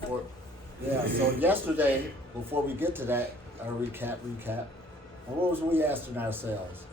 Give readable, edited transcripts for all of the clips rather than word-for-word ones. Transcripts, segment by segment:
Before, yeah, so yesterday, before we get to that, recap. And what was we asking ourselves?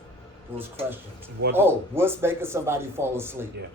Those questions. What's making somebody fall asleep? Yeah.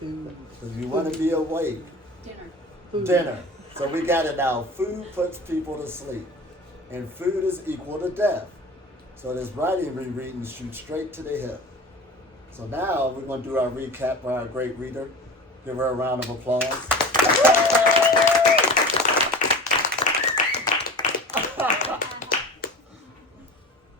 Because you want to be awake. Dinner. Dinner. So we got it now. Food puts people to sleep. And food is equal to death. So this writing rereading shoots straight to the hip. So now we're going to do our recap by our great reader. Give her a round of applause.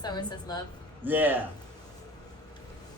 So where it says love. Yeah.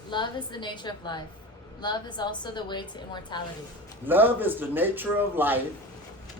Love is the nature of life. Love is also the way to immortality. Love is the nature of life.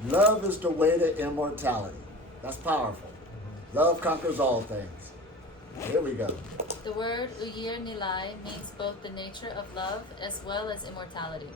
Love is the way to immortality. That's powerful. Love conquers all things. Here we go. The word uyir nilai means both the nature of love as well as immortality.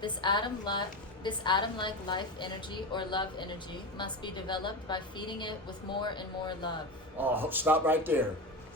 This atom-like life energy or love energy must be developed by feeding it with more and more love. Oh, stop right there.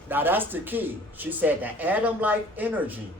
Now that's the key. She said the atom-like energy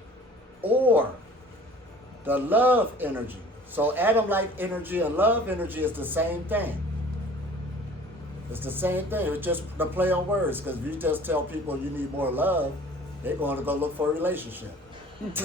or the love energy. So atom-like energy and love energy is the same thing. It's the same thing. It's just the play on words. Because if you just tell people you need more love, they're going to go look for a relationship.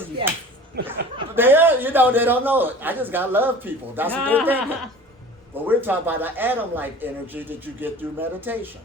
Yes. They don't know it. I just got to love people. That's what they're thinking. But we're talking about the atom-like energy that you get through meditation.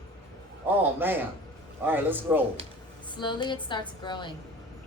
Oh, man. All right, let's roll. Slowly it starts growing.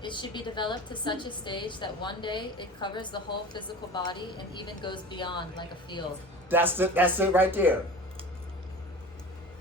It should be developed to such a stage that one day it covers the whole physical body and even goes beyond like a field. That's it right there.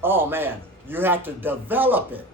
Oh, man. You have to develop it.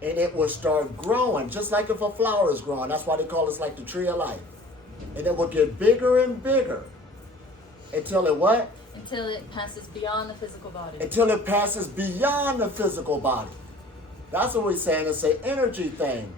And it will start growing, just like if a flower is growing. That's why they call it like the tree of life. And it will get bigger and bigger. Until it what? Until it passes beyond the physical body. Until it passes beyond the physical body. That's what we're saying. It's an energy thing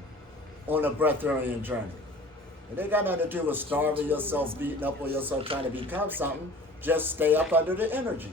on a breatharian journey. It ain't got nothing to do with starving yourself, beating up on yourself, trying to become something. Just stay up under the energy.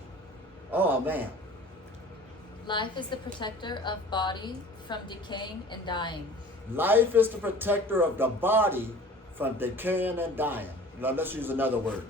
Oh, man. Life is the protector of body from decaying and dying. Life is the protector of the body from decaying and dying. Now, let's use another word.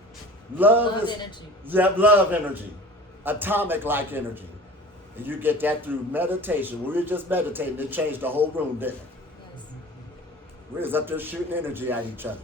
Love is energy. Yeah, love energy. Atomic-like energy. And you get that through meditation. We were just meditating. It changed the whole room, didn't it? Yes. We was up there shooting energy at each other.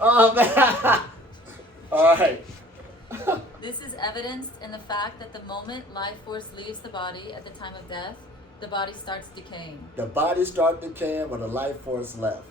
Oh, man. All right. This is evidenced in the fact that the moment life force leaves the body at the time of death, the body starts decaying. The body starts decaying when the life force left.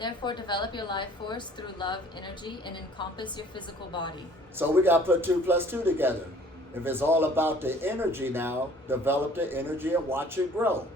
Therefore, develop your life force through love energy and encompass your physical body. So we got to put 2 plus 2 together. If it's all about the energy now, develop the energy and watch it grow.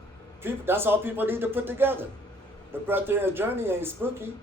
That's all people need to put together. The breatharian journey ain't spooky.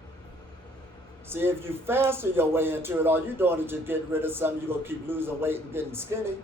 See, if you faster your way into it, all you're doing is just getting rid of something. You're going to keep losing weight and getting skinny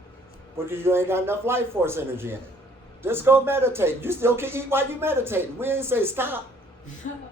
because you ain't got enough life force energy in it. Just go meditate. You still can eat while you meditating. We ain't say stop.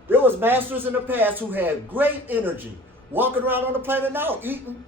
There was masters in the past who had great energy, walking around on the planet now, eating.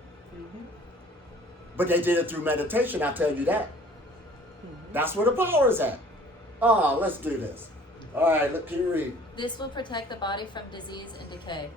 But they did it through meditation, I'll tell you that. That's where the power is at. Oh, let's do this. All right, look, can you read? This will protect the body from disease and decay.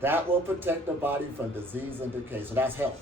That will protect the body from disease and decay. So that's health.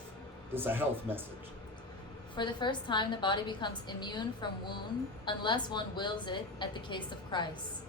This is a health message. For the first time, the body becomes immune from wound unless one wills it at the case of Christ.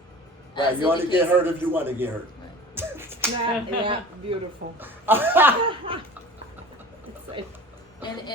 Right, you only get hurt if you want to get hurt. Right. Yeah, beautiful. And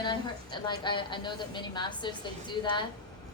I heard, like, I know that many masters, they do that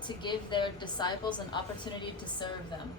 to give their disciples an opportunity to serve them.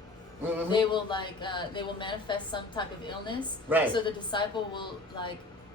Mm-hmm. They will they will manifest some type of illness. Right. So the disciple will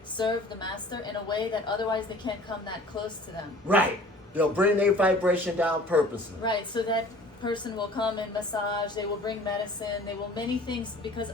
serve the master in a way that otherwise they can't come that close to them. Right. They'll bring their vibration down purposely. Right. So that person will come and massage. They will bring medicine. They will many things because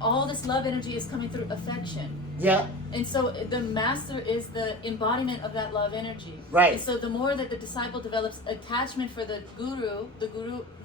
all this love energy is coming through affection. Yeah. And so the master is the embodiment of that love energy. Right. And so the more that the disciple develops attachment for the guru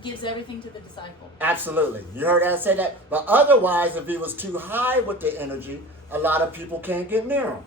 gives everything to the disciple. Absolutely. You heard that say that? But otherwise, if he was too high with the energy, a lot of people can't get near him.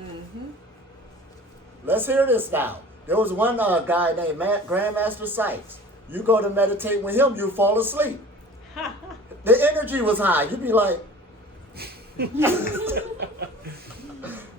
Mm-hmm. Let's hear this now. There was one guy named Grandmaster Sykes. You go to meditate with him, you fall asleep. The energy was high. You'd be like,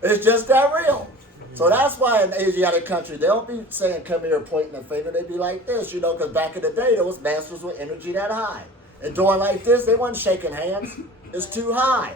it's just that real. So that's why in Asiatic country, they don't be saying, come here, pointing the finger. They be like this, you know, because back in the day, there was masters with energy that high. And doing like this, they wasn't shaking hands. It's too high.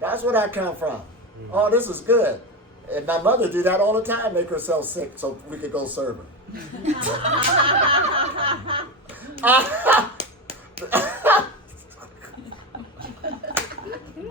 That's where that come from. Oh, this is good. And my mother do that all the time, make herself sick so we could go serve her.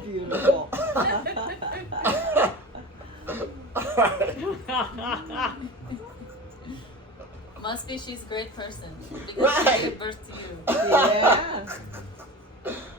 Beautiful. Must be she's a great person because she gave birth to you. Yeah.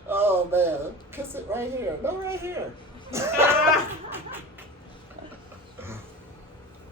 Oh man, kiss it right here. No, right here.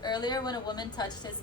Earlier, when a woman touched his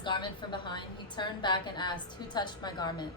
garment from behind, he turned back and asked, "Who touched my garment?"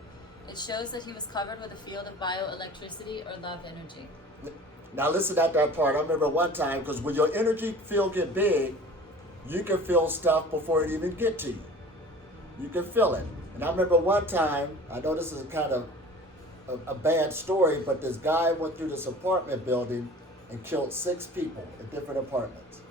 It shows that he was covered with a field of bioelectricity or love energy. Now listen at that part. I remember one time, because when your energy field get big, you can feel stuff before it even get to you. You can feel it. And I remember one time, I know this is kind of a bad story, but this guy went through this apartment building and killed 6 people in different apartments.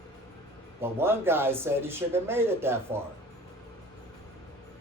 But one guy said he shouldn't have made it that far.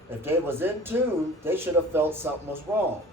If they was in tune, they should have felt something was wrong.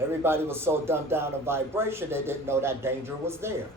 Everybody was so dumbed down in vibration, they didn't know that danger was there.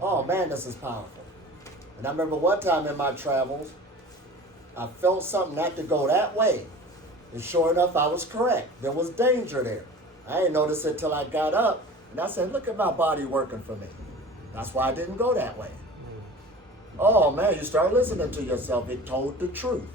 Oh man, this is powerful. And I remember one time in my travels, I felt something not to go that way. And sure enough, I was correct. There was danger there. I didn't notice it till I got up, and I said, look at my body working for me. That's why I didn't go that way. Oh man, you start listening to yourself. It told the truth.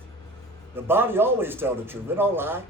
The body always tells the truth. It don't lie.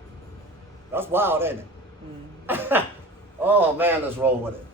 That's wild, ain't it? Oh man, let's roll with it.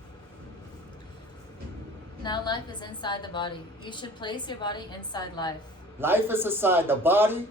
Now life is inside the body. You should place your body inside life. Life is inside the body.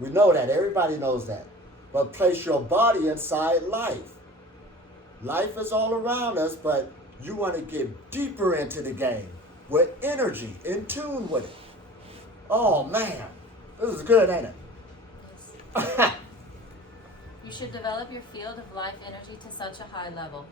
We know that. Everybody knows that. But place your body inside life. Life is all around us, but you want to get deeper into the game with energy, in tune with it. Oh man, this is good, ain't it? Yes. You should develop your field of life energy to such a high level.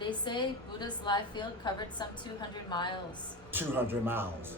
They say Buddha's life field covered some 200 miles. 200 miles.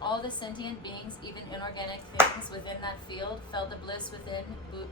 All the sentient beings, even inorganic things within that field, felt the bliss within,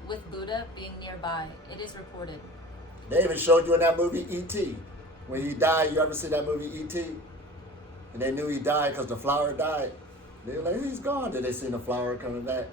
with Buddha being nearby. It is reported. They even showed you in that movie E.T. When he died, you ever see that movie E.T.? And they knew he died because the flower died. They were like, he's gone. Did they see the flower coming back?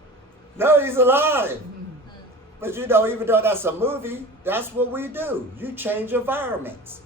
No, he's alive. But you know, even though that's a movie, that's what we do. You change environments.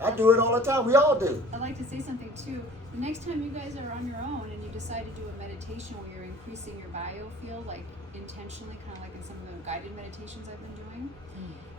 I do it all the time. We all do. I'd like to say something too. The next time you guys are on your own and you decide to do a meditation where you're increasing your biofield, like intentionally, kind of like in some of the guided meditations I've been doing.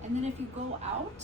And then if you go out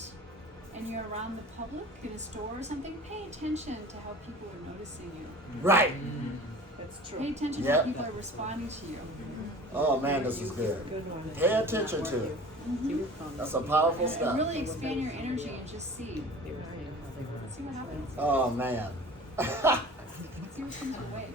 and you're around the public in a store or something, pay attention to how people are noticing you. Right. That's true. Pay attention to how people are responding to you. Oh man, this is good. Good one. Pay attention to it. That's some powerful And stuff. really expand your energy and just see. See what happens. Oh man. See what comes your way.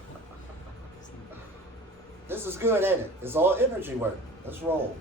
This is good, ain't it? It's all energy work. Let's roll.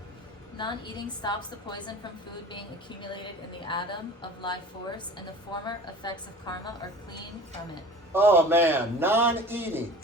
Non-eating stops the poison from food being accumulated in the atom of life force, and the former effects of karma are clean from it. Oh man, non-eating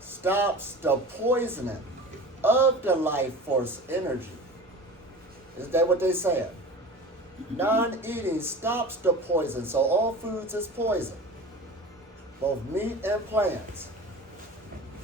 stops the poisoning of the life force energy. Is that what they said? Non-eating stops the poison, so all foods is poison. Both meat and plants.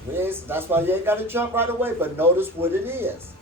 That's why you ain't got to jump right away, but notice what it is.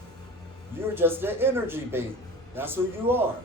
You're just an energy being. That's who you are.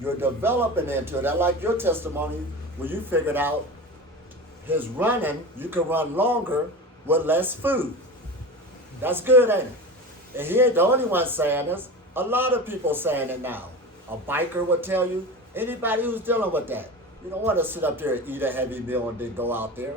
You're developing into it. I like your testimony where you figured out his running, you can run longer with less food. That's good, ain't it? And he ain't the only one saying this. A lot of people saying it now. A biker would tell you, anybody who's dealing with that. You don't want to sit up there and eat a heavy meal and then go out there.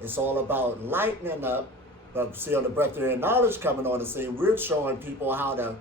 It's all about lightening up. But see, on the Breatharian knowledge coming on the scene, we're showing people how to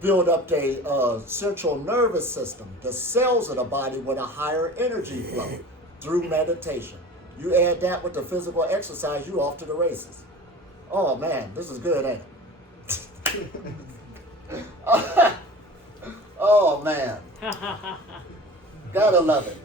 build up their central nervous system, the cells of the body with a higher energy flow through meditation. You add that with the physical exercise, you off to the races. Oh man, this is good, ain't it? Oh man, gotta love it.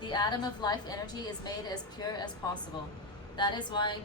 The atom of life energy is made as pure as possible. That is why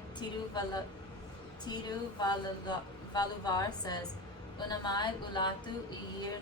Vallalar says, Unamai ulatu iyir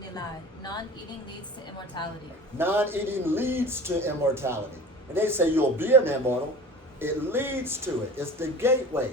nilai. Non-eating leads to immortality. Non-eating leads to immortality. And they say you'll be an immortal. It leads to it. It's the gateway.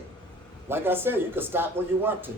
Like I said, you can stop when you want to.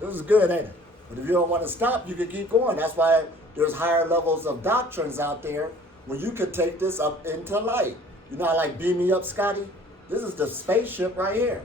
This is good, ain't it? But if you don't want to stop, you can keep going. That's why there's higher levels of doctrines out there where you could take this up into light. You know how like beam me up, Scotty? This is the spaceship right here.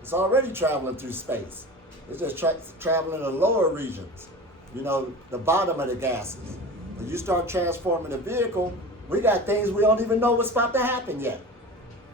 It's already traveling through space. It's just traveling in the lower regions. You know, the bottom of the gases. When you start transforming the vehicle, we got things we don't even know what's about to happen yet.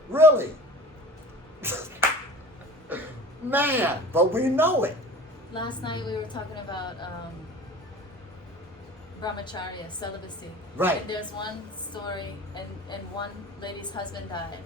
Really. Man, but we know it. Last night we were talking about brahmacharya, celibacy. Right. And there's one story, and one lady's husband died.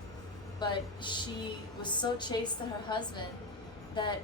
But she was so chaste to her husband that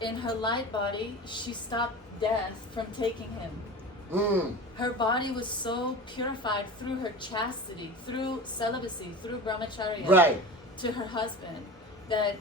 in her light body, she stopped death from taking him. Her body was so purified through her chastity, through celibacy, through brahmacharya, Right. to her husband, that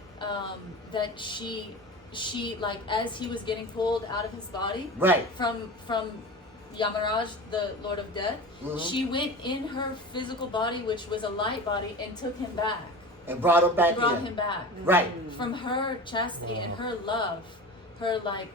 that she like as he was getting pulled out of his body, Right. from Yamaraj, the Lord of Death, she went in her physical body, which was a light body, and took him back. And brought him back Brought in. him back. Right. From her chastity and her love, her like.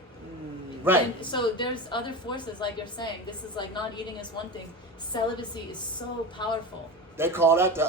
Right. And so there's other forces, like you're saying. This is like not eating is one thing. Celibacy is so powerful. They call that the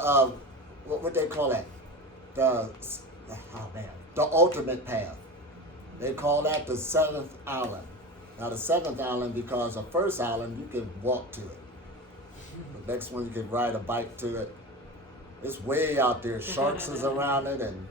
what they call that? The ultimate path. They call that the seventh island. Now the seventh island, because the first island you can walk to it. The next one you can ride a bike to it. It's way out there. Sharks is around it, and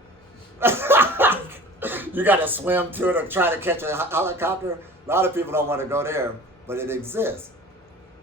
you got to swim to it or try to catch a helicopter. A lot of people don't want to go there, but it exists.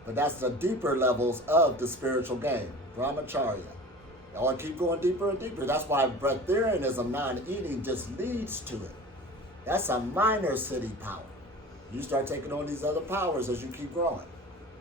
But that's the deeper levels of the spiritual game, brahmacharya. I want to keep going deeper and deeper. That's why breatharianism, non-eating, just leads to it. That's a minor city power. You start taking on these other powers as you keep growing.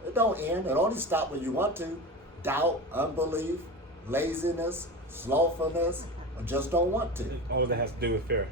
It don't end. It only stop when you want to. Doubt, unbelief, laziness, slothfulness, or just don't want to. All of that has to do with fear.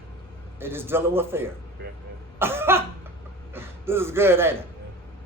It is dealing with fear. Yeah. This is good, ain't it?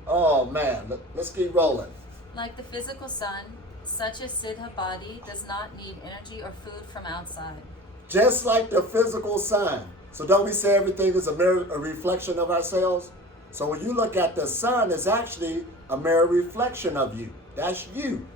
Oh man, let's keep rolling. Like the physical sun, such a siddha body does not need energy or food from outside. Just like the physical sun. So don't we say everything is a mirror, a reflection of ourselves? So when you look at the sun, it's actually a mirror reflection of you. That's you.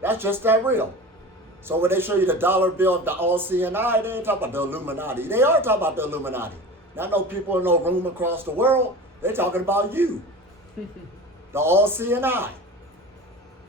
That's just that real. So when they show you the dollar bill of the all-seeing eye, they ain't talking about the Illuminati. They are talking about the Illuminati. Not no people in no room across the world. They're talking about you. The all-seeing eye.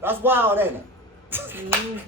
That's wild, ain't it?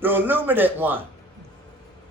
The illuminate one.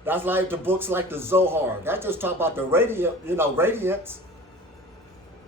That's like the books like the Zohar. That just talk about the radiance.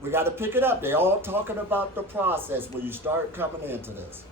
We got to pick it up. They all talking about the process when you start coming into this.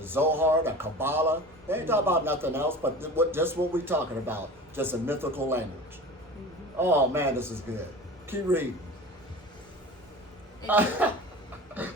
The Zohar, the Kabbalah, they ain't talking about nothing else but just what we talking about, just in mythical language. Oh man, this is good. Keep reading.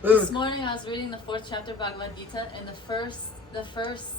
This morning I was reading the 4th chapter of Bhagavad-gita, and the first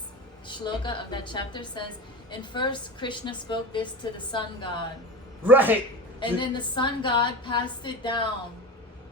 shloka of that chapter says, and first Krishna spoke this to the sun god. Right. And then the sun god passed it down.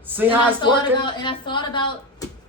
See how it's working?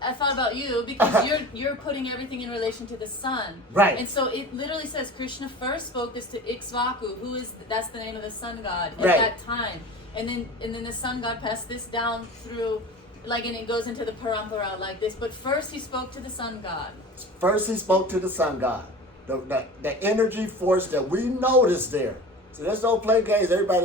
I thought about you, because you're putting everything in relation to the sun. Right. And so it literally says Krishna first spoke this to Ikshvaku, that's the name of the sun god at Right. that time. And then the sun god passed this down through, like, and it goes into the parampara like this. But first he spoke to the sun god. First he spoke to the sun god. The energy force that we notice there. So there's no play games. Everybody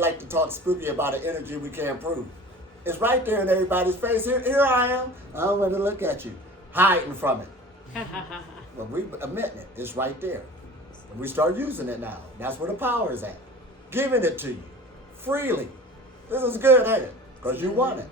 like to talk spooky about an energy we can't prove. It's right there in everybody's face. Here I am. I don't want to look at you. Hiding from it. But we admitting it. It's right there. And we start using it now. That's where the power is at. Giving it to you. Freely. This is good, ain't it? Because you want it.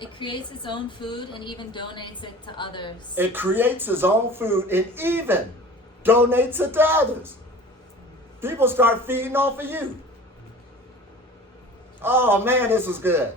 It creates its own food and even donates it to others. It creates its own food and even donates it to others. people start feeding off of you. Oh man, this is good.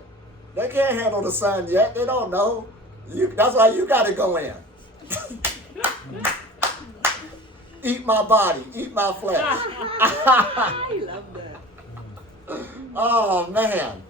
They can't handle the sun yet. They don't know. That's why you got to go in. Eat my body. Eat my flesh. I love that. Oh man.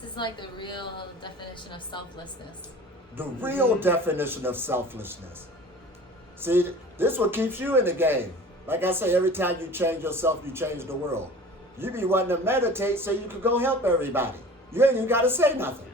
This is like the real definition of selflessness. The real definition of selflessness. See, this is what keeps you in the game. Like I say, every time you change yourself, you change the world. You be wanting to meditate so you can go help everybody. You ain't even got to say nothing.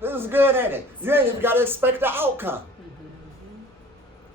This is good, ain't it? You ain't even got to expect the outcome.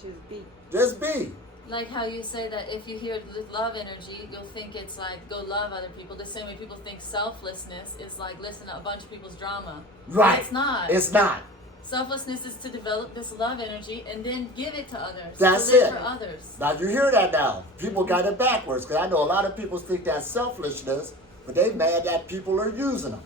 Just be. Just be. Like how you say that if you hear love energy, you'll think it's like go love other people. The same way people think selflessness is like listen to a bunch of people's drama. Right. It's not. It's not. Selflessness is to develop this love energy and then give it to others. That's to live it. for others. Now you hear that now. People got it backwards because I know a lot of people think that's selfishness, but they mad that people are using them.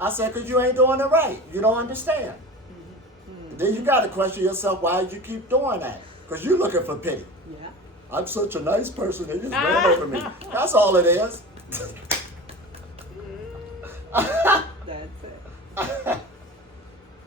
I said, because you ain't doing it right. You don't understand. Then you got to question yourself, why did you keep doing that? Because you're looking for pity. Yeah. I'm such a nice person, they just ran over me. That's all it is. That's it.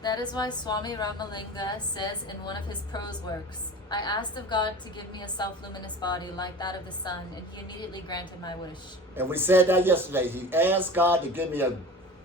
That is why Swami Ramalinga says in one of his prose works, I asked of God to give me a self-luminous body like that of the sun, and he immediately granted my wish. And we said that yesterday. He asked God to give me a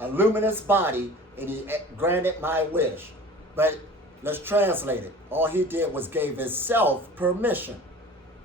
luminous body, and he granted my wish. But let's translate it. All he did was gave himself permission.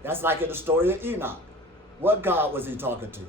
That's like in the story of Enoch. What God was he talking to?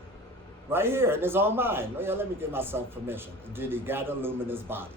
Right here in his own mind. Oh yeah, let me give myself permission. And then he got a luminous body.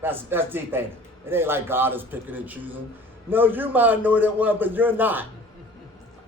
That's deep, ain't it? It ain't like God is picking and choosing. No, you might know that one, but you're not.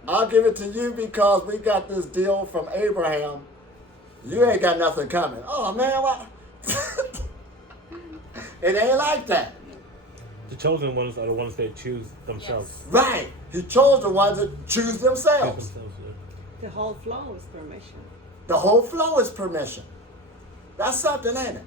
I'll give it to you because we got this deal from Abraham. You ain't got nothing coming. Oh man, what? It ain't like that. The chosen ones are the ones that choose themselves. Yes. Right. He chose the ones that choose themselves. The whole flow is permission. The whole flow is permission. That's something, ain't it?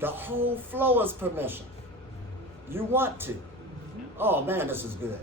The whole flow is permission. You want to. Oh man, this is good.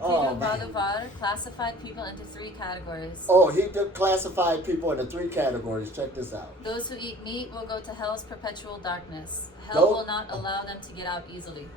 Oh Guru man. Bhagavad classified people into 3 categories. Oh, he did classify people into 3 categories. Check this out. Those who eat meat will go to hell's perpetual darkness. Hell Nope. will not allow them to get out easily.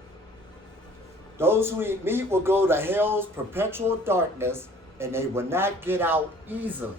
Those who eat meat will go to hell's perpetual darkness, and they will not get out easily.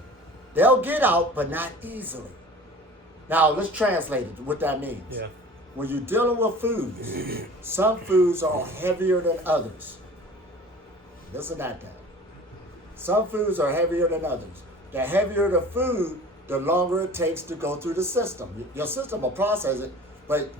They'll get out, but not easily. Now, let's translate it, what that means. Yeah. When you're dealing with foods, some foods are heavier than others. Listen to that. Some foods are heavier than others. The heavier the food, the longer it takes to go through the system. Your system will process it, but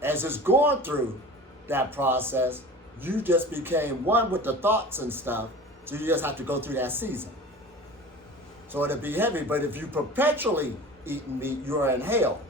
as it's going through that process, you just became one with the thoughts and stuff, so you just have to go through that season. So it'll be heavy, but if you perpetually eating meat, you're in hell,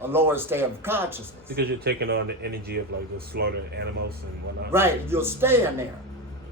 a lower state of consciousness. Because you're taking on the energy of like the slaughtered animals and whatnot. Right, you'll stay in there.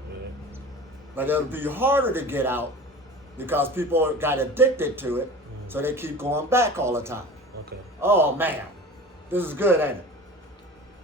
Yeah. But it'll be harder to get out because people got addicted to it, so they keep going back all the time. Okay. Oh man, this is good, ain't it?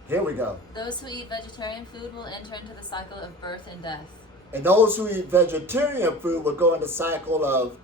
Here we go. Those who eat vegetarian food will enter into the cycle of birth and death. And those who eat vegetarian food will go in the cycle of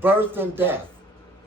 birth and death.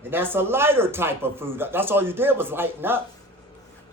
And that's a lighter type of food. That's all you did was lighten up.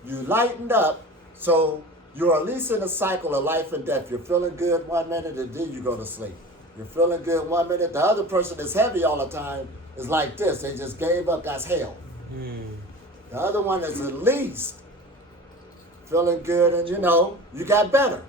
You lightened up, so you're at least in a cycle of life and death. You're feeling good one minute, and then you go to sleep. You're feeling good one minute. The other person that's heavy all the time is like this. They just gave up. That's hell. The other one is at least feeling good, and you got better.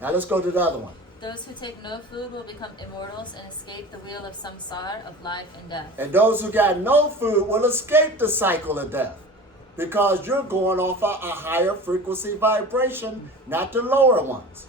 Now let's go to the other one. Those who take no food will become immortals and escape the wheel of samsara of life and death. And those who got no food will escape the cycle of death because you're going off a higher frequency vibration, not the lower ones.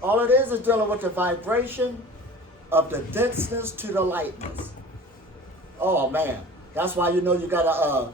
All it is dealing with the vibration of the denseness to the lightness. Oh man, that's why you got a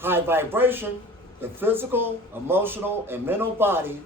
high vibration. The physical, emotional, and mental body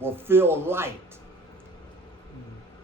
will feel light.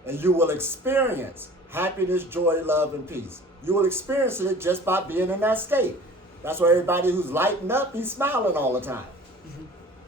And you will experience happiness, joy, love, and peace. You will experience it just by being in that state. That's why everybody who's lighting up, he's smiling all the time.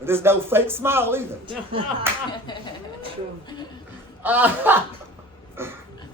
And there's no fake smile either. True.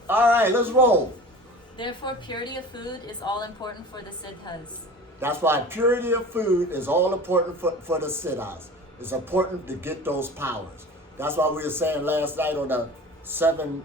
All right, let's roll. Therefore, purity of food is all important for the Siddhas. That's why purity of food is all important for the Siddhas. It's important to get those powers. That's why we were saying last night on the 7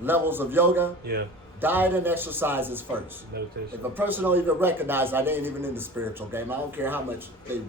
levels of yoga, Yeah. diet and exercise is first. Meditation. If a person don't even recognize that, they ain't even in the spiritual game. I don't care how much they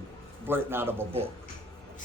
blurting out of a book.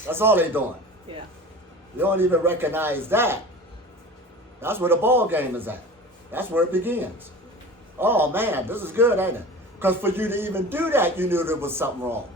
That's all they doing. Yeah. You don't even recognize that. That's where the ball game is at. That's where it begins. Oh man, this is good, ain't it? Because for you to even do that, you knew there was something wrong.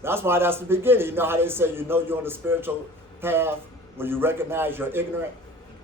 That's why that's the beginning. You know how they say you know you're on the spiritual path when you recognize you're ignorant?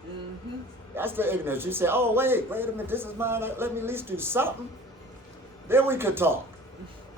Mm-hmm. That's the ignorance. You say, oh, wait a minute, this is mine. Let me at least do something. Then we could talk.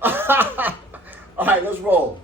All right, let's roll.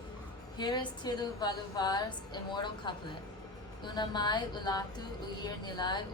Here is Tiru Vallalar's Immortal couplet. Unamai ulatu uir nilai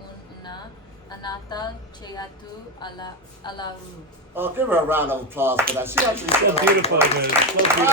una anatal cheyatu alaru. Oh, give her a round of applause for that. She actually So said beautiful, man. So beautiful.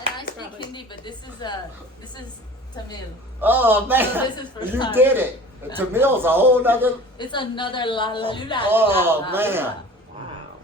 And I speak Hindi, but this is Tamil. Oh, man. So this is first You time. did it. And Tamil's a whole nother. It's another la la la la. Oh, la, man. la. Wow.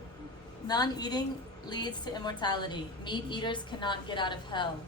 Non-eating leads to immortality. Meat eaters cannot get out of hell.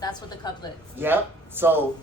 That's what the couplet. Yep. So,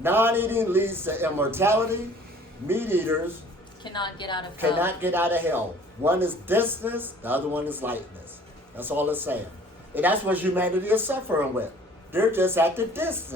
non-eating leads to immortality. Meat eaters Cannot get out of hell. cannot get out of hell. One is denseness, the other one is lightness. That's all it's saying. And that's what humanity is suffering with. They're just at the dense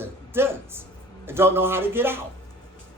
and don't know how to get out.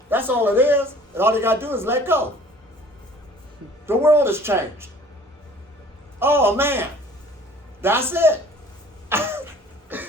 That's all it is. And all they got to do is let go. The world has changed. Oh, man. That's it.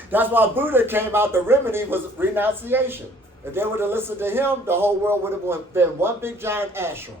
That's why Buddha came out. The remedy was renunciation. If they would have listened to him, the whole world would have been one big giant ashram.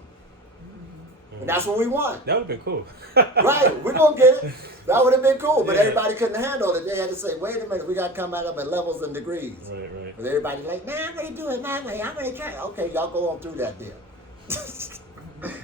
And that's what we want. That would have been cool. Right, we're going to get it. That would have been cool, but Yeah. everybody couldn't handle it. They had to say, wait a minute, we got to come out of at levels and degrees. Right. But everybody like, man, I'm going to do it my way. I'm going to try. Okay, y'all go on through that then.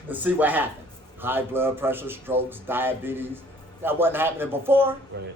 And see what happens. High blood pressure, strokes, diabetes. That wasn't happening before. Right.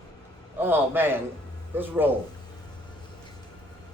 Oh, man, let's roll.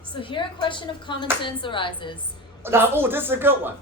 So here a question of common sense arises. Now, oh, this is a good one.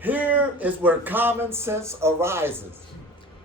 Here is where common sense arises.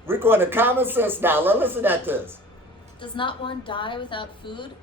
We're going to common sense now. Let's listen at this. Does not one die without food?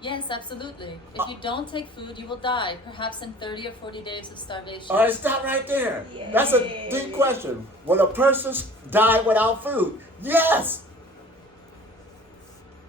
Yes, absolutely. If you don't take food, you will die, perhaps in 30 or 40 days of starvation. All right, stop right there. That's a deep question. Will a person die without food? Yes.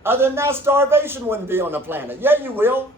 Other than that, starvation wouldn't be on the planet. Yeah, you will.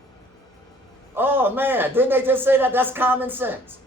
Oh, man. Didn't they just say that? That's common sense.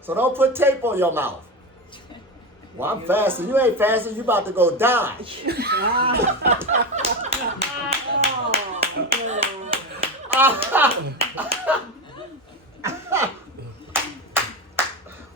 So don't put tape on your mouth. Well, I'm fasting. You ain't fasting. You about to go die.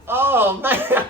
Oh, man.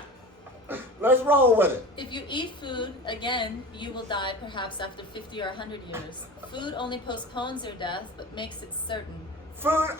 Let's roll with it. If you eat food, again, you will die perhaps after 50 or 100 years. Food only postpones your death, but makes it certain. Food,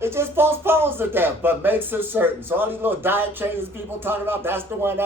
it just postpones the death, but makes it certain. So all these little diet changes people talking about, that's the one,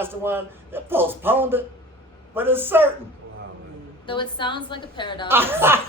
they postponed it, but it's certain. Wow, man. Though it sounds like a paradox,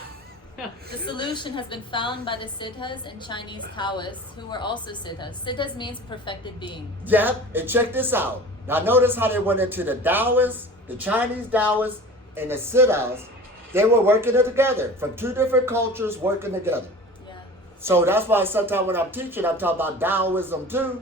the solution has been found by the Siddhas and Chinese Taoists, who were also Siddhas. Siddhas means perfected being. Yep, and check this out. Now notice how they went into the Taoists, the Chinese Taoists, and the Siddhas. They were working it together, from two different cultures working together. Yeah. So that's why sometimes when I'm teaching, I'm talking about Taoism too.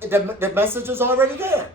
The message is already there.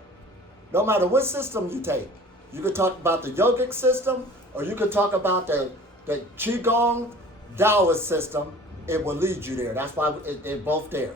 No matter what system you take. You could talk about the yogic system, or you could talk about the Qigong Taoist system. It will lead you there. That's why they're both there.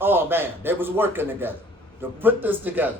Oh man, they was working together to put this together.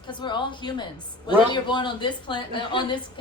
Because we're all humans. Whether Well- you're born on this planet,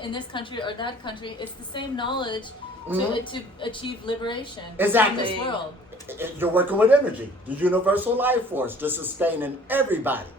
in this country or that country, it's the same knowledge to achieve liberation Exactly. in this world. You're working with energy, the universal life force, just sustaining everybody.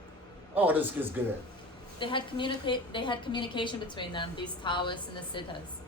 Oh, this is good. They had communication between them, these Taoists and the Siddhas.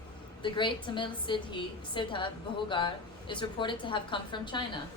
The great Tamil Siddha Bhagavad is reported to have come from China.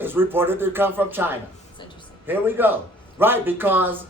It's reported to come from China. It's interesting. Here we go. Right, because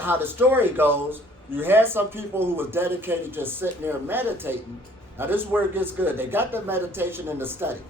how the story goes, you had some people who was dedicated just sitting there meditating. Now this is where it gets good. They got the meditation and the study.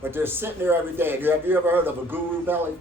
but they're sitting there every day. Have you ever heard of a guru belly?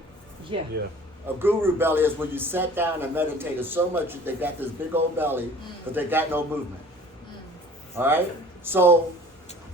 Yeah. Yeah. A guru belly is when you sat down and meditated so much that they got this big old belly, but they got no movement. All right? So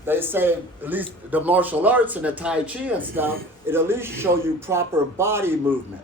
they say, at least the martial arts and the Tai Chi and stuff, it at least show you proper body movement.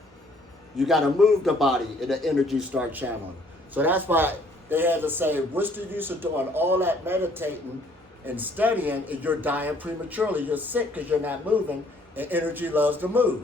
You got to move the body and the energy start channeling. So that's why they had to say, what's the use of doing all that meditating and studying and you're dying prematurely? You're sick because you're not moving, and energy loves to move.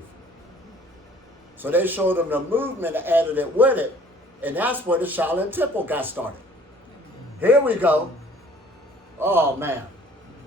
So they showed them the movement and added it with it, and that's where the Shaolin Temple got started. Here we go. Oh, man.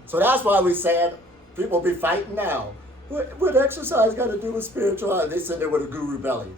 So that's why we said people be fighting now. What exercise got to do with spirituality? They said they were the guru belly.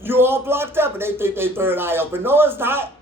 You all blocked up and they think they third eye open. No, it's not.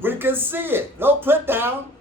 We can see it. No put down.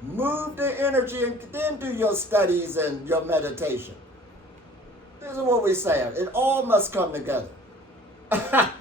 Move the energy and then do your studies and your meditation. This is what we're saying. It all must come together. Let's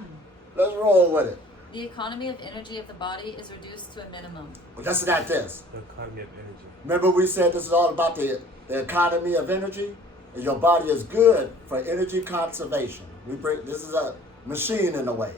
roll with it. The economy of energy of the body is reduced to a minimum. But that's not this. The economy of energy. Remember we said this is all about the economy of energy? And your body is good for energy conservation. This is a machine in a way.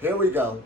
Here we go.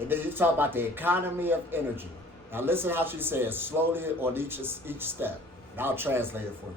And then you talk about the economy of energy. Now listen how she says slowly on each step. And I'll translate it for you.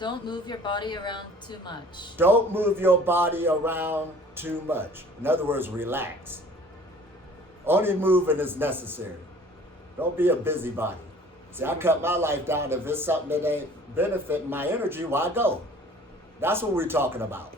Don't move your body around too much. Don't move your body around too much. In other words, relax. Only moving is necessary. Don't be a busybody. See, I cut my life down. If it's something that ain't benefiting my energy, why go? That's what we're talking about.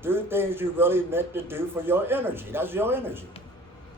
Do things you really meant to do for your energy. That's your energy.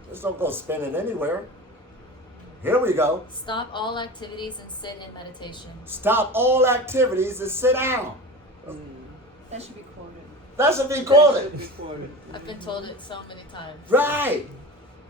Just don't go spend it anywhere. Here we go. Stop all activities and sit in meditation. Stop all activities and sit down. That should be quoted. That should be quoted. I've been told it so many times. Right.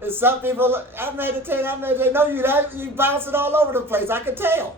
And some people, I meditate. No, you bouncing all over the place. I can tell.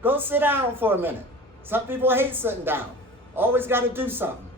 Go sit down for a minute. Some people hate sitting down. Always got to do something.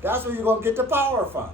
That's where you're going to get the power from.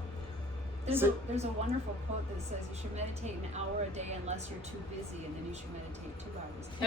There's a wonderful quote that says you should meditate an hour a day unless you're too busy, and then you should meditate 2 hours a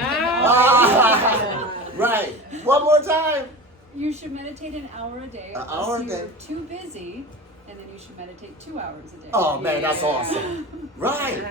day. Right. One more time. You should meditate an hour a day hour a unless day. you're too busy, and then you should meditate 2 hours a day. Oh, man, that's awesome. Right.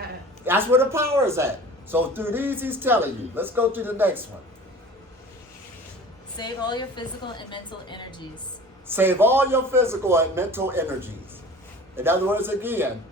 That's where the power is at. So through these, he's telling you. Let's go to the next one. Save all your physical and mental energies. Save all your physical and mental energies. In other words, again,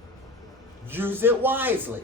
use it wisely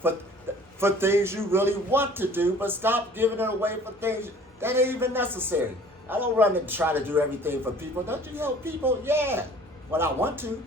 for things you really want to do, but stop giving it away for things that ain't even necessary. I don't run and try to do everything for people. Don't you help people? Yeah, when I want to.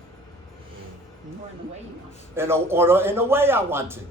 Or in the way you want. Or in the way I want to.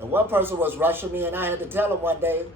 And one person was rushing me, and I had to tell him one day,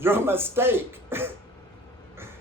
your mistake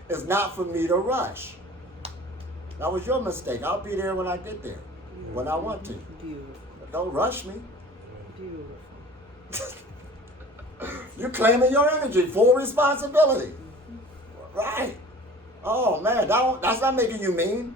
is not for me to rush. That was your mistake. I'll be there when I get there, when I want to. Beautiful. Don't rush me. Beautiful. You're claiming your energy, full responsibility. Right. Oh, man, that's not making you mean.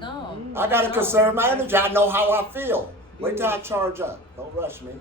No. I got to conserve my energy. I know how I feel. Wait till I charge up. Don't rush me.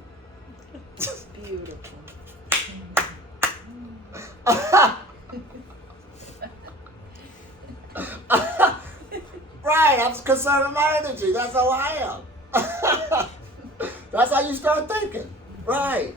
Beautiful. Right, I'm conserving my energy. That's how I am. That's how you start thinking. Right.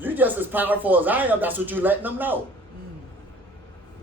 You just as powerful as I am. That's what you're letting them know.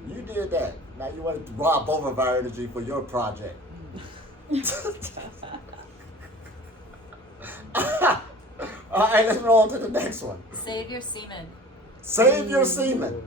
You did that. Now you want to rob both of our energy for your project. All right, let's roll to the next one. Save your semen. Save your semen.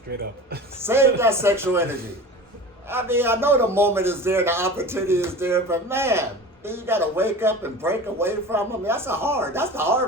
Straight up. Save that sexual energy. I mean, I know the moment is there, the opportunity is there, but man, then you got to wake up and break away from them. That's the hard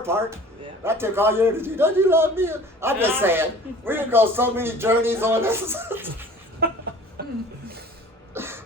part. Yeah. That took all your energy. Don't you love me? I'm just saying, we can go so many journeys on this.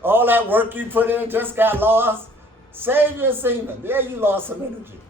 All that work you put in just got lost. Save your semen. Yeah, you lost some energy.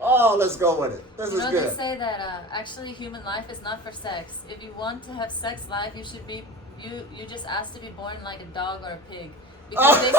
Oh, let's go with it. This is They good. say that actually human life is not for sex. If you want to have sex life, you should be you just asked to be born like a dog or a pig. because they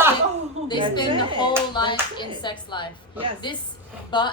That's spend the it. whole life That's in it. sex life. Yes.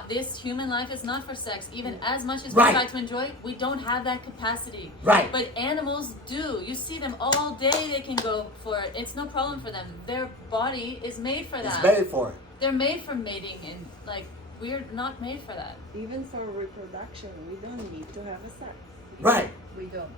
This human life is not for sex. Even as much as Right. we try to enjoy it, we don't have that capacity. Right. But animals do. You see them all day. They can go for it. It's no problem for them. Their body is made for It's that. made for it. They're made for mating, and like we're not made for that. Even for reproduction, we don't need to have a sex. Right. We don't.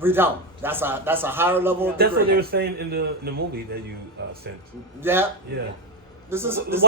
We don't. That's a higher level of That's what they degree. were saying in the movie that you sent. Yeah. Yeah. This is this,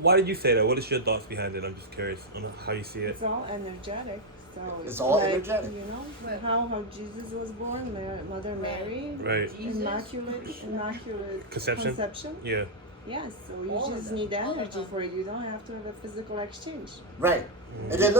Why did you say that? What is your thoughts behind it? I'm just curious on how you see it. It's all energetic. So It's all like, energetic. You know Right. how Jesus was born, Mother Mary, Right. immaculate Conception? Yeah. Yes, so you All of just them. need All of energy them. for it. You don't have to have a physical exchange. right. And then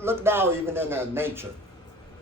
look now even in nature.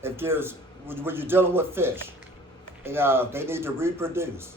If there's when you're dealing with fish, and they need to reproduce.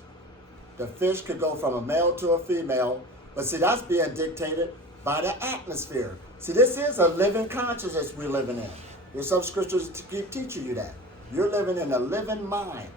The fish could go from a male to a female, but see that's being dictated by the atmosphere. See, this is a living consciousness we're living in. There's some scriptures to keep teaching you that. You're living in a living mind.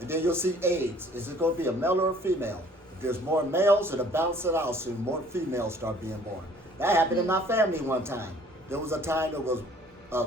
And then you'll see AIDS. Is it going to be a male or a female? If there's more males, it'll balance it out soon. More females start being born. That happened in my family one time. There was a time there was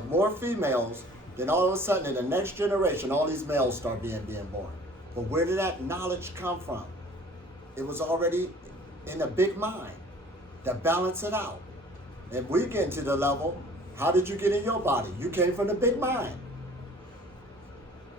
more females, then all of a sudden in the next generation, all these males start being born. But where did that knowledge come from? It was already in a big mind that balance it out. And we get to the level, how did you get in your body? You came from the big mind.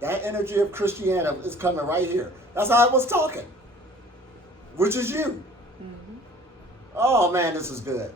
That energy of Christianity is coming right here. That's how I was talking, which is you. Oh man, this is good.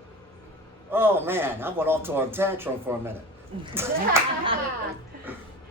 Oh man, I went off to a tantrum for a minute.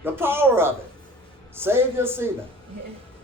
The power of it. Save your semen.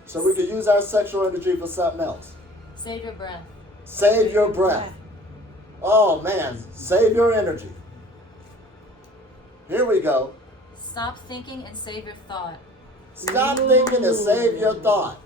So we can use our sexual energy for something else. Save your breath. Save your breath. Oh man, save your energy. Here we go. Stop thinking and save your thought. Stop thinking and save your thought.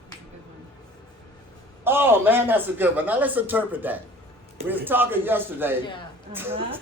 Oh man, that's a good one. Now let's interpret that. We were talking yesterday. Yeah. Uh-huh.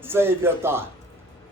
Save your thought.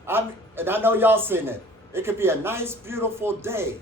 And I know y'all seen it. It could be a nice, beautiful day,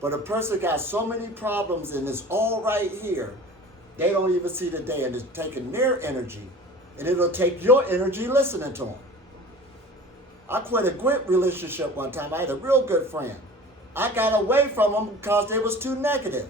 but a person got so many problems and it's all right here, they don't even see the day, and it's taking their energy, and it'll take your energy listening to them. I quit a great relationship one time. I had a real good friend. I got away from them because they was too negative.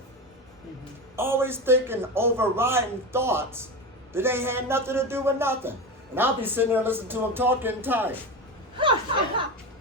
Always thinking, overriding thoughts that they had nothing to do with nothing. And I'll be sitting there listening to them talking and tired.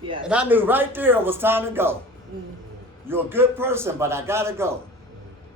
Yes. And I knew right there it was time to go. You're a good person, but I gotta go.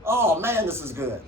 Oh man, this is good.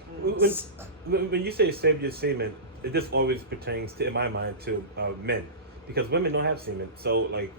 When you say save your semen, it just always pertains to, in my mind, to men, because women don't have semen. So, like,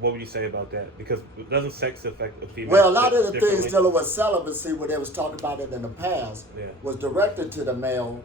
what would you say about that? Because doesn't sex affect a female? Well, a lot of the differently? things dealing with celibacy, where they was talking about it in the past, Yeah. was directed to the male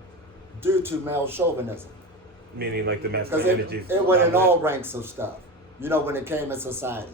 due to male chauvinism. Meaning, like, the Because masculine energy. it went in all ranks of stuff. You know, when it came in society,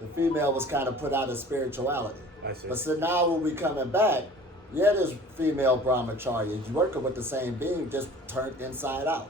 the female was kind of put out of spirituality. I see. But so now when we coming back, yeah, there's female brahmacharya. You're working with the same being, just turned inside out.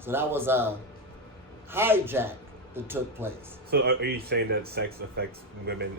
So that was a hijack that took place. So, are you saying that sex affects women?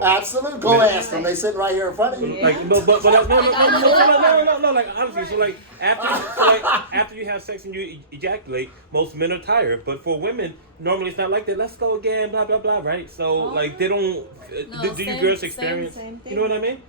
Absolutely. Go ask them. They sitting right here in front of you. Like no, but no. Like honestly, so like after you have sex and you ejaculate, most men are tired. But for women, normally it's not like that. Let's go again, blah blah blah. Right? So like they don't. No, do you same- girls same- experience? same You know what I mean?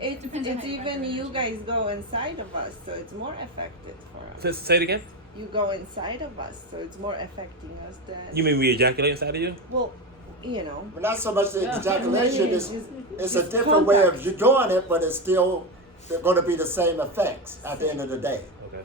It's Depends on how you even measure you energy. guys go inside of us, so it's more effective for us. Say it again. You go inside of us, so it's more affecting us than. You mean we ejaculate inside of you? Well, you know. But not so much the ejaculation. It's a It's different way of contact. you doing it, but it's still going to be the same effects at the end of the day. Okay.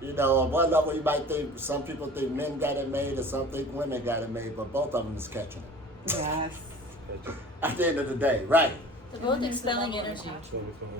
You know, on one level you might think, some people think men got it made, and some think women got it made, but both of them is catching it Yes. at the end of the day, right? They're both expelling energy.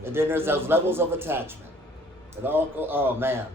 And then there's those levels of attachment. It all go, oh man,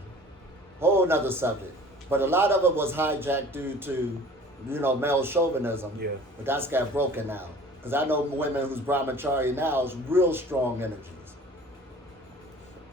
whole nother subject. But a lot of it was hijacked due to, you know, male chauvinism. Yeah. But that's got broken now. Because I know women who's brahmachari now is real strong energies.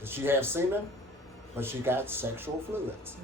Does she have semen? But she got sexual fluids.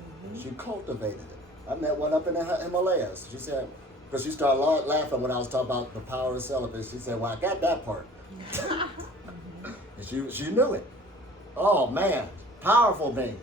She cultivated it. I met one up in the Himalayas. She said, because she started laughing when I was talking about the power of celibacy. She said, well, I got that part. And she knew it. Oh man, powerful being.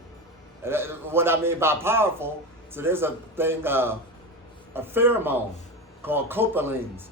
And what I mean by powerful, so there's a thing, a pheromone called copalines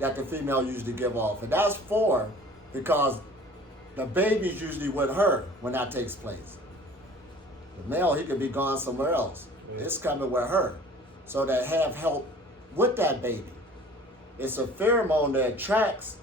that the female usually give off. And that's because the baby's usually with her when that takes place. The male, he could be gone somewhere else. It's coming with her. So they have help with that baby. It's a pheromone that attracts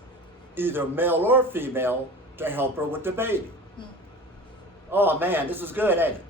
either male or female to help her with the baby. Oh man, this is good, ain't it?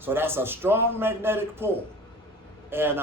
So that's a strong magnetic pull. And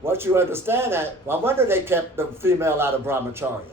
once you understand that, well, I wonder they kept the female out of brahmacharya.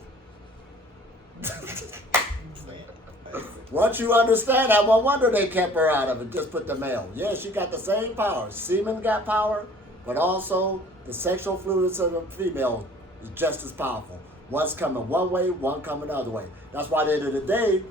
Once you understand that, well, wonder they kept her out of it, just put the male. Yeah, she got the same power. Semen got power, but also the sexual fluids of the female is just as powerful. One's coming one way, one coming the other way. That's why at the end of the day,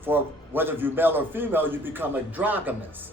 for whether you're male or female, you become androgynous.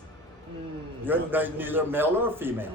You're neither male or female.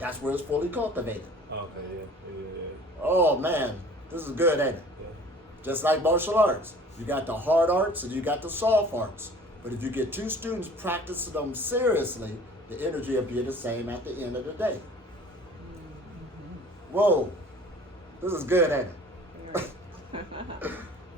That's where it's fully cultivated. Okay, yeah. Oh man, this is good, ain't it? Yeah. Just like martial arts. You got the hard arts and you got the soft arts. But if you get two students practicing them seriously, the energy will be the same at the end of the day. Whoa, this is good, ain't it?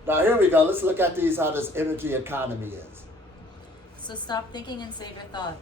Now here we go. Let's look at how this energy economy is. So stop thinking and save your thought.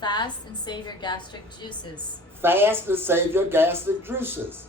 Fast and save your gastric juices. Fast and save your gastric juices.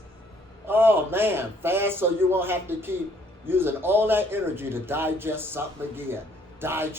Oh man, fast so you won't have to keep using all that energy to digest something again. Man,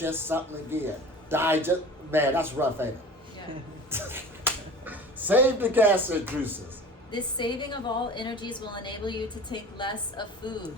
that's rough, ain't it? Yeah. Save the gastric juices. This saving of all energies will enable you to take less of food.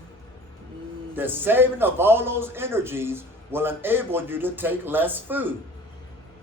The saving of all those energies will enable you to take less food.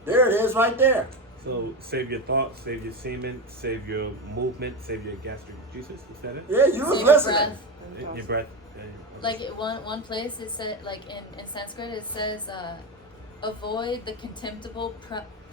There it is right there. So save your thoughts, save your semen, save your movement, save your gastric juices. Is that it? Yeah, you was Save your listening. breath. Your breath. Like one place it said, like in Sanskrit it says, avoid the contemptible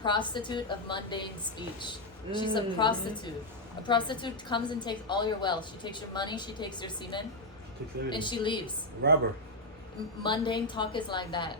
prostitute of mundane speech. She's a prostitute. A prostitute comes and takes all your wealth. She takes your money, she takes your semen, and she leaves. Robber. Mundane talk is like that.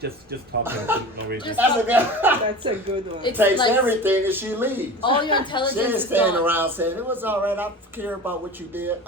Just talking for no reason. That's a good one. It's takes like everything and she leaves. all your She intelligence ain't is standing gone. around saying, it was all right, I care about what you did.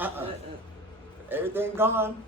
Everything gone.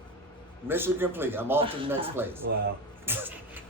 Mission complete. I'm off to the next place. Wow.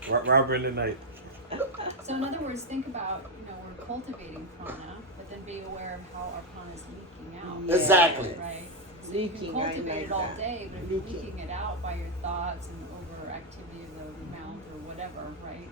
Robber in the night. So in other words, think about, we're cultivating prana, but then be aware of how our prana is leaking out. Yeah. Exactly. Right? So you can Leaking, I cultivate like it all that. day, but if you're leaking it out by your thoughts and overactivity of the mouth or whatever, right?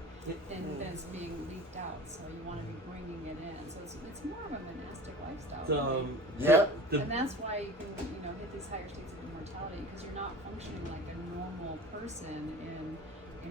Then it's being leaked out. So you want to be bringing it in. So it's more of a monastic lifestyle. Yeah. And that's why you can, hit these higher states of immortality, because you're not functioning like a normal person in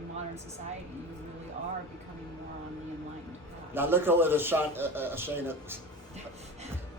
modern society. You really are becoming more on the enlightened path. Now look at what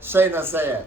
Shayna said.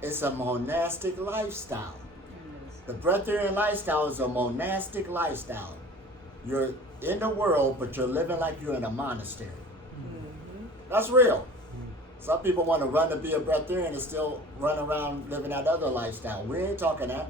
It's a monastic lifestyle. The Breatharian lifestyle is a monastic lifestyle. You're in the world, but you're living like you're in a monastery. That's real. Some people want to run to be a Breatharian and still run around living that other lifestyle. We ain't talking that.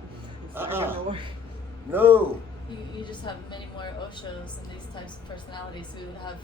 No. You just have many more Oshos and these types of personalities who have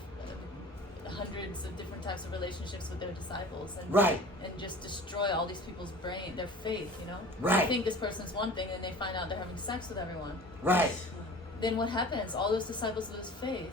hundreds of different types of relationships with their disciples and just destroy all these people's brain, their faith, They think this person's one thing and they find out they're having sex with everyone. Then what happens? All those disciples lose faith.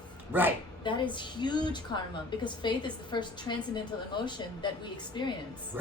That is huge karma, because faith is the first transcendental emotion that we experience.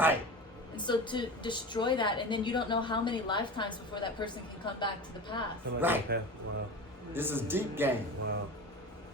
And so to destroy that, and then you don't know how many lifetimes before that person can come back to the path. Wow. This is deep game. Wow.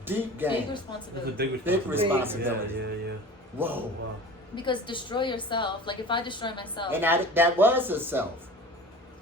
Deep game. Big responsibility. It's a big responsibility. Yeah. Whoa. Wow. Because destroy yourself. Like if I destroy myself. And that was his self.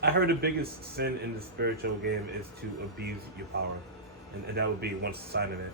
I heard the biggest sin in the spiritual game is to abuse your power. And that would be one sign of it.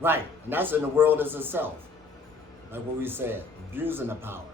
Right? And that's in the world as itself. Like what we said, abusing the power.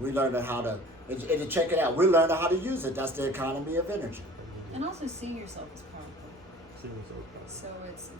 We learned how to, and check it out, we're learning how to use it. That's the economy of energy. And also seeing yourself as powerful. So it's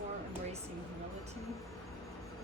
more embracing humility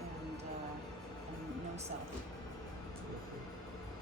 and no self.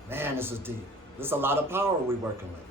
Man, this is deep. There's a lot of power we're working with.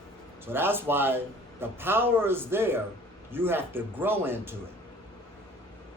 So that's why the power is there. You have to grow into it.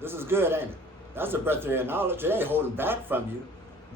This is good, ain't it? That's the breatharian knowledge. It ain't holding back from you.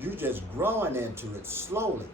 You just growing into it slowly.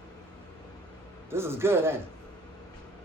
This is good, ain't it?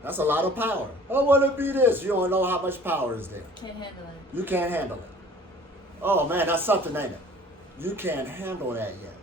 That's a lot of power. I want to be this. You don't know how much power is there. Can't handle it. You can't handle it. Oh man, that's something, ain't it? You can't handle that yet.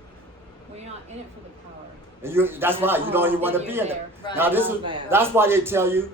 Well, you're not in it for the power. And that's why you don't even want to be in it. Right. Now that's why they tell you,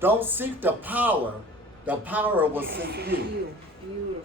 don't seek the power. The power will seek you. Beautiful.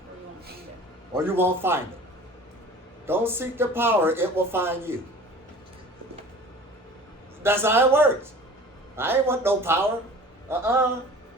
Or you won't find it. Or you won't find it. Don't seek the power, it will find you. That's how it works. I ain't want no power.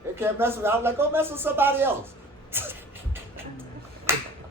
It can't mess with me. I'm like, go mess with somebody else.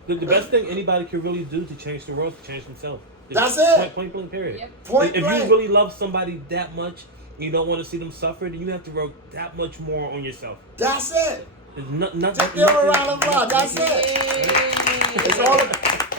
The best thing anybody can really do to change the world is to change themselves. That's it. Point blank, period. Yep. Point If blank. you really love somebody that much, and you don't want to see them suffer, then you have to work that much more on yourself. That's it. There's Just give a round of applause. That's it. It's all,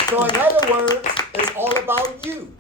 so in other words, it's all about you.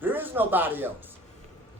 There is nobody else.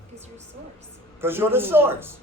Because you're a source. Because you're the source.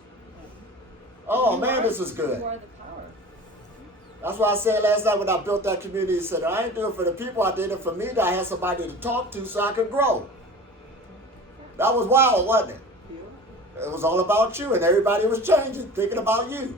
Oh You man, are- this is good. You are the power. That's why I said last night when I built that community center, I ain't doing it for the people, I did it for me, that I had somebody to talk to so I could grow. That was wild, wasn't it? It was all about you, and everybody was changing, thinking about you.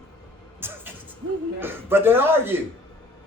But they are you.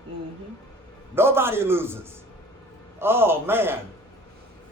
Mm-hmm. Nobody loses. Oh man.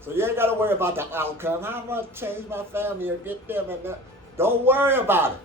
So you ain't got to worry about the outcome. How am I going to change my family or get them and that? Don't worry about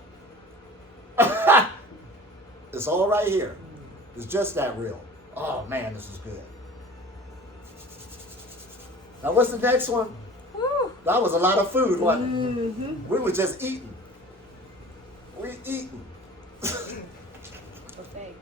it. It's all right here. It's just that real. Oh man, this is good. Now what's the next one? Woo! That was a lot of food, wasn't it? Mm-hmm. We were just eating. We eating. Buffet.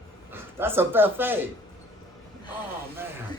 That's a buffet. Oh man.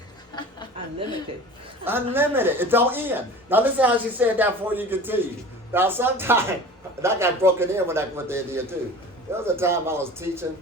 Unlimited. Unlimited. It don't end. Now listen how she said that before you continue. Now sometimes, that got broken in when I went to India too. There was a time I was teaching.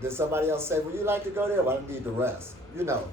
Did somebody else say, would you like to go there? Well, I need the rest. You know.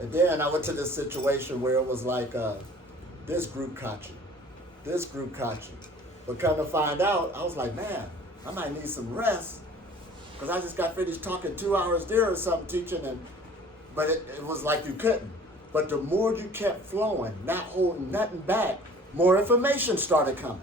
And then I went to this situation where it was like, this group caught you. This group caught you. But come to find out, I was like, man, I might need some rest. Because I just got finished talking 2 hours there or something teaching, but it was like you couldn't. But the more you kept flowing, not holding nothing back, more information started coming.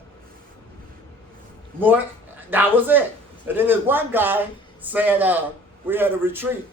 More, that was it. And then this one guy said, we had a retreat.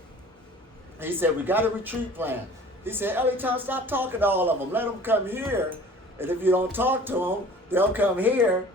And he said, we got a retreat plan. He said, Elitom, stop talking to all of them. Let them come here. And if you don't talk to them, they'll come here.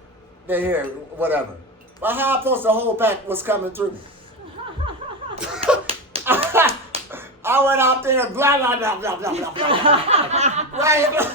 They're here, whatever. But how am I supposed to hold back what's coming through me? I went out there and blah, blah, blah, blah, blah, blah, blah. Right?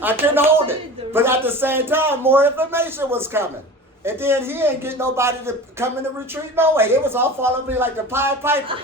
I couldn't hold it. But at the same time, more information was coming. And then he ain't get nobody to come in the retreat no way. It was all following me like the Pied Piper.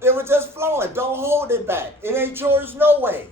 It was just flowing. Don't hold it back. It ain't yours no way.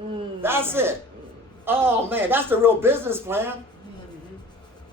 That's it. Oh man, that's the real business plan.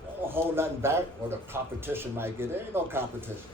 Don't hold nothing back, or the competition might get. There ain't no competition.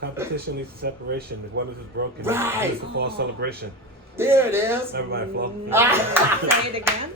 Competition leads to separation. If one is broken, Right. it leads to false celebration. There it is. Everybody flow. Say it again.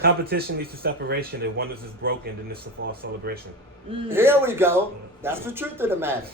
Competition leads to separation. If one is broken, then it's a false celebration. Here we go. That's the truth of the matter.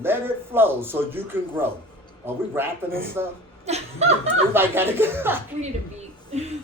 Let it flow so you can grow. Are we rapping and stuff? Everybody got to go. We need a beat.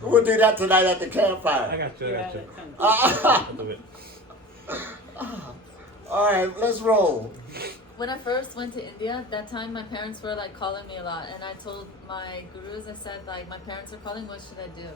We'll do that tonight at the I campfire. got you. I got you. Uh, I'll do it. all right, let's roll. When I first went to India, that time my parents were like calling me a lot, and I told my gurus, I said like, my parents are calling, what should I do?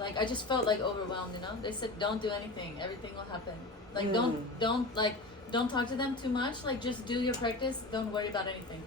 Like I just felt like overwhelmed, you know? They said, don't do anything, everything will happen. Like don't talk to them too much, like just do your practice, don't worry about anything.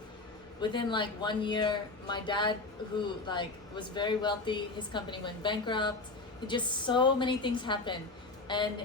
Within like 1 year, my dad, who like was very wealthy, his company went bankrupt. Just so many things happened, and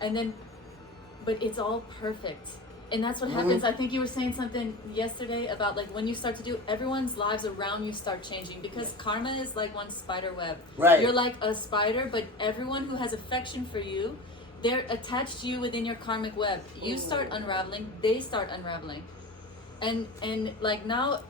then, but it's all perfect, and that's what happens. I think you were saying something yesterday about like when you start to do, everyone's lives around you start changing, because karma is like one spider web. Right. You're like a spider, but everyone who has affection for you, they're attached to you within your karmic web. You start unraveling, they start unraveling. And like now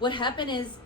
what happened is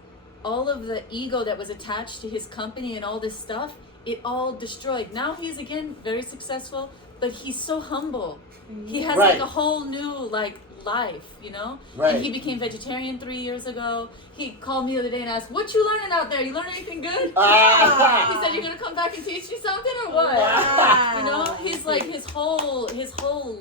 all of the ego that was attached to his company and all this stuff, it all destroyed. Now he's again very successful, but he's so humble. He has Right. like a whole new like life, you know? Right. And he became vegetarian 3 years ago. He called me the other day and asked, "What you learning out there? You learn anything good?" Ah. He said, "You're gonna come back and teach me something or what?" Wow. You know, he's like his whole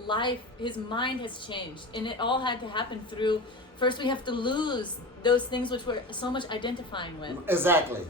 life, his mind has changed, and it all had to happen through. First, we have to lose those things which we're so much identifying with. Exactly.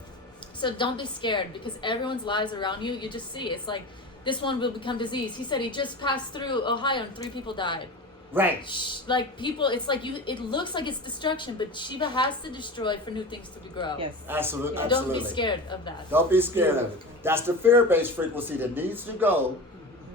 So don't be scared, because everyone's lives around you, you just see. It's like, this one will become disease. He said he just passed through Ohio and 3 people died. Right. Like people, it's like it looks like it's destruction, but Shiva has to destroy for new things to grow. Yes. Absolutely. Yeah. Don't Absolutely. be scared of that. Don't be scared of it. That's the fear-based frequency that needs to go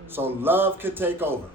so love can take over.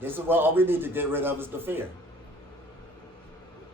This is what all we need to get rid of is the fear.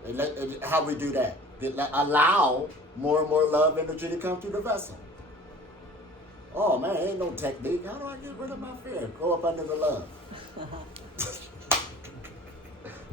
And how we do that? Allow more and more love energy to come through the vessel. Oh man, ain't no technique. How do I get rid of my fear? Go up under the love.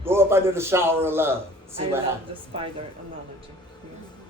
Go up under the shower of love. See I what love happens. the spider analogy.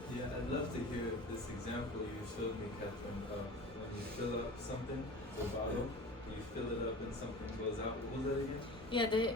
Yeah, I'd love to hear this example you showed me, Catherine, of when you fill up something, the bottle, you fill it up and something goes out. What was that again? Yeah, they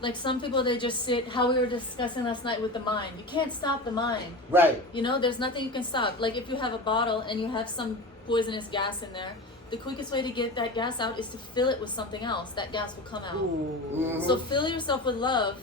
like some people, they just sit, how we were discussing last night with the mind. You can't stop the mind. Right. You know, there's nothing you can stop. Like if you have a bottle and you have some poisonous gas in there, the quickest way to get that gas out is to fill it with something else. That gas will come out. Mhm. So fill yourself with love,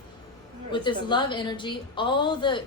with this love energy. All the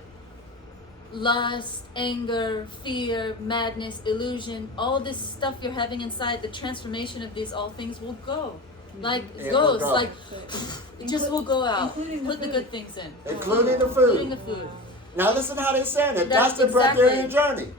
lust, anger, fear, madness, illusion, all this stuff you're having inside, the transformation of these all things will go. Like It will ghosts, go. like it just will go out. including the Put the food. good things in. Including the Including food. the food. Now listen how they're saying it. That's That's the Breatharian journey.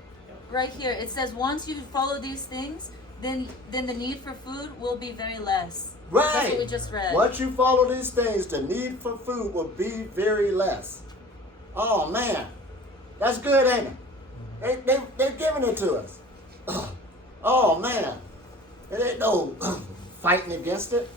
Right here, it says once you follow these things, then the need for food will be very less. Right. That's what we just read. Once you follow these things, the need for food will be very less. Oh man, that's good, ain't it? They're giving it to us. Oh man, it ain't no fighting against it.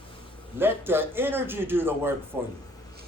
Let the energy do the work for you.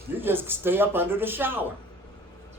You just stay up under the shower.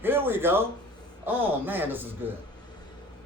Here we go. Oh man, this is good.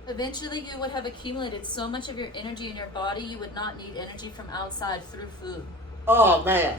Eventually, you would have accumulated so much of your energy in your body, you would not need energy from outside through food. Oh man.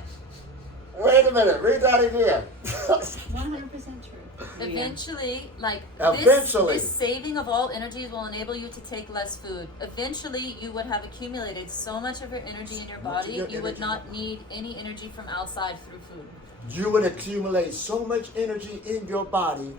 Wait a minute, read that again. 100% true. Eventually, like Eventually. this saving of all energies will enable you to take less food. Eventually, you would have accumulated so much of your energy in your body, Your you would energy. not need any energy from outside through food. You would accumulate so much energy in your body,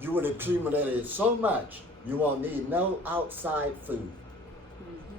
you would accumulate it so much, you won't need no outside food.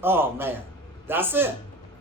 Oh man, that's it.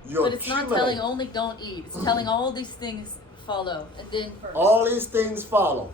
You're But it's not telling only don't eat. It's telling all these things follow, and then all these things follow.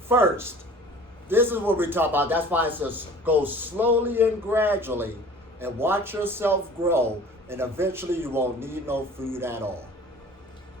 First. This is what we talk about. That's why it says go slowly and gradually and watch yourself grow, and eventually you won't need no food at all.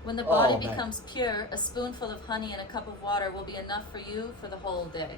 When the body Oh, man. becomes pure, a spoonful of honey and a cup of water will be enough for you for the whole day.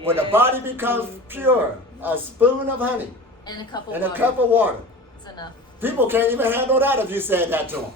When the body becomes pure, a spoon of honey And a cup of and a water. cup of water. It's enough. People can't even handle that if you said that to them.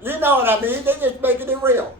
You know what I mean? They just making it real.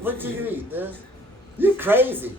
What do you eat? This? You crazy.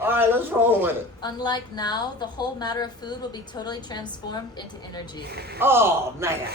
All right, let's roll with it. Unlike now, the whole matter of food will be totally transformed into energy. Oh, man.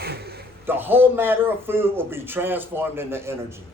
The whole matter of food will be transformed into energy.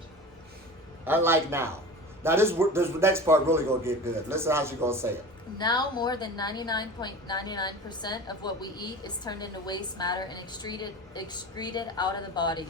Unlike now. Now, this next part really going to get good. Listen how she's going to say it. Now, more than 99.99% of what we eat is turned into waste matter and excreted out of the body.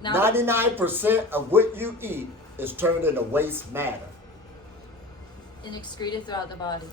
Now, 99% of what you eat is turned into waste matter. and excreted throughout the body.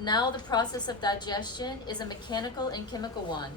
Now, the process of digestion is a mechanical and chemical one.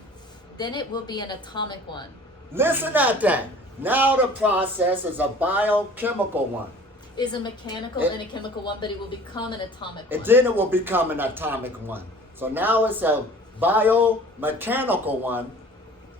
Then it will be an atomic one. Listen at that. Now the process is a biochemical one. Is a mechanical and a chemical one, but it will become an atomic one. And then it will become an atomic one. So now it's a biomechanical one.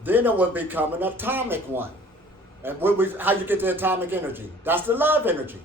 Then it will become an atomic one. And how you get the atomic energy? That's the love energy.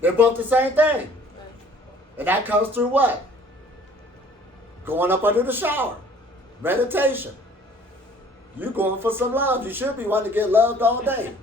They're both the same thing. Right. And that comes through what? Going up under the shower. Meditation. You going for some love. You should be wanting to get loved all day.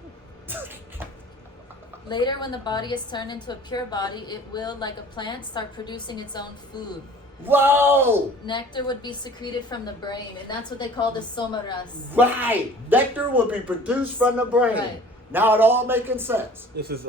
Later, when the body is turned into a pure body, it will, like a plant, start producing its own food. Whoa! Nectar would be secreted from the brain, and that's what they call the somaras. Right. Nectar will be produced from the brain. Right. Now it all making sense. This is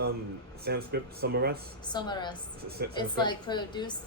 Sanskrit Samaras. Somaras. Sanskrit. It's like produced.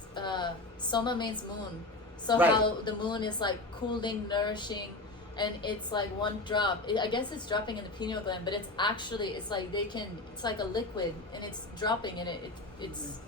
Soma means moon. So Right. how the moon is like cooling, nourishing, and it's like one drop. I guess it's dropping in the pineal gland, but it's actually it's like it's like a liquid, and it's dropping in it. It's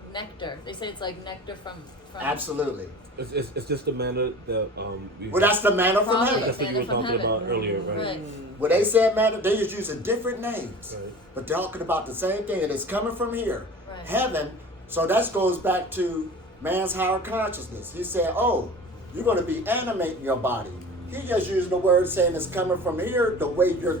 nectar. They say it's like nectar from. Absolutely. It's just the manna that Well, that's the manna from Probably. heaven. that's what you were Manna from talking heaven. about earlier, right? Right. When they said manna, they just using different names. Right. But talking about the same thing, and it's coming from here. Right. Heaven. So that goes back to man's higher consciousness. He said, oh, you're going to be animating your body. He just using the word saying it's coming from here, the way you're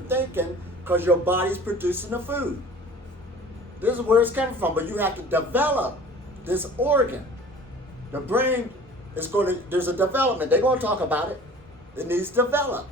thinking, because your body's producing the food. This is where it's coming from. But you have to develop this organ. The brain is going to, there's a development. They're going to talk about it. It needs developed.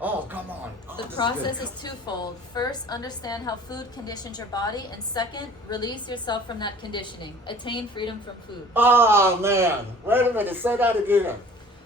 Oh, come on. Oh, The this process good. is twofold. First, understand how food conditions your body, and second, release yourself from that conditioning. Attain freedom from food. Oh, man. Wait a minute. Say that again.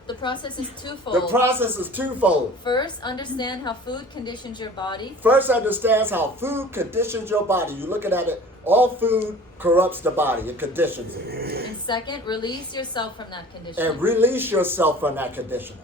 The process is twofold. The process is twofold. First, understand how food conditions your body. First, understands how food conditions your body. You're looking at it. All food corrupts the body. It conditions it. And second, release yourself from that conditioning. And release yourself from that conditioning.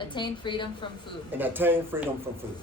Attain freedom from food. And attain freedom from food.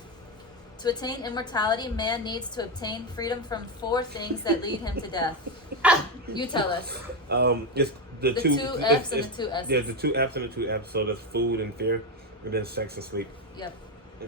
To attain immortality, man needs to obtain freedom from 4 things that lead him to death. You tell us. It's the The two two F's and it's- the two S's. Yeah, the 2 F's and the 2 F's. So that's food and fear, and then sex and sleep. Yep. Yeah.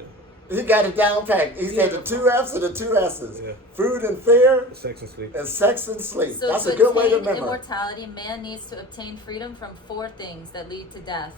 He got it down packed. He said the 2 F's and the 2 S's. Yeah. Food and fear Sex and sleep. and sex and sleep. So That's to a good way to attain remember. immortality, man needs to obtain freedom from 4 things that lead to death.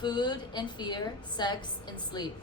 Food and fear, sex and sleep.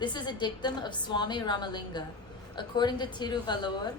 This is a dictum of Swami Ramalinga. According to Vallalar,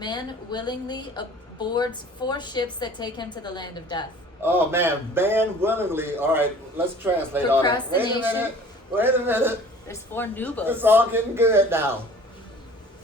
man willingly boards 4 ships that take him to the land of death. Oh, man. Man willingly. All right, let's translate all that. Wait a Procrastination. minute. Wait a minute. There's 4 new It's books. all getting good now.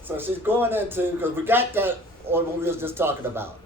So she's going into, because we got that on what we was just talking about.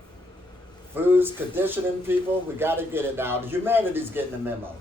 Food's conditioning people, we got to get it now. The humanity's getting the memo.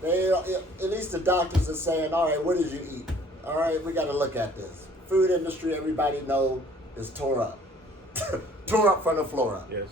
They, at least the doctors are saying, all right, what did you eat? All right, we got to look at this. Food industry, everybody know, is tore up. Tore up from the floor up. Yes.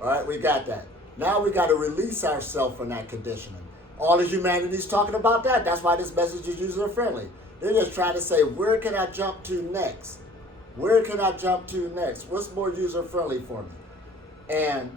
All right, we got that. Now we got to release ourselves from that conditioning. All of humanity's talking about that. That's why this message is user-friendly. They're just trying to say, where can I jump to next? Where can I jump to next? What's more user-friendly for me? And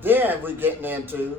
then we're getting into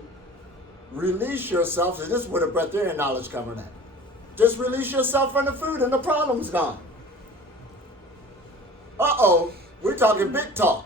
release yourself. And this is where the Breatharian knowledge coming at. Just release yourself from the food and the problem's gone. Uh-oh, we're talking big talk.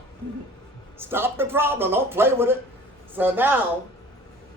Stop the problem, don't play with it. So now,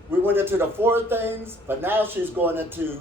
we went into the 4 things, but now she's going into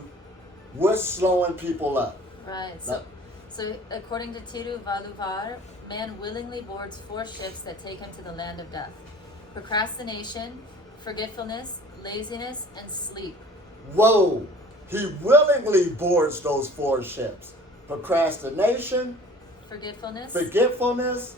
what's slowing people up. Right. So according to Vallalar, man willingly boards 4 ships that take him to the land of death. Procrastination, forgetfulness, laziness, and sleep. Whoa, he willingly boards those 4 ships. Procrastination, forgetfulness, laziness,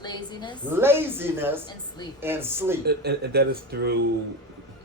and sleep. And that is through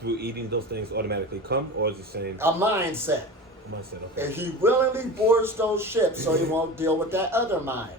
eating those things automatically come, or is it saying a mindset. mindset? Okay. And he willingly boards those ships so he won't deal with that other mind.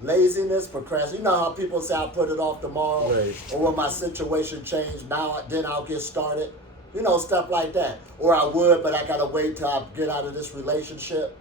Laziness, procrastination. You know how people say, I'll put it off tomorrow, Right. or when my situation changed, then I'll get started. You know, stuff like that. Or I would, but I gotta wait till I get out of this relationship.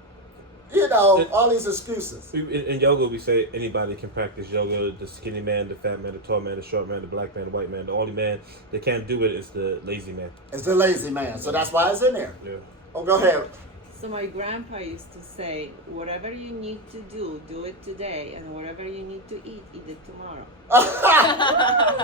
You know, all these excuses. In yoga, we say anybody can practice yoga. The skinny man, the fat man, the tall man, the short man, the black man, the white man. The only man that can't do it is the lazy man. It's the lazy man, so that's why it's in there. Yeah. Oh, go ahead. So my grandpa used to say, whatever you need to do it today, and whatever you need to eat it tomorrow.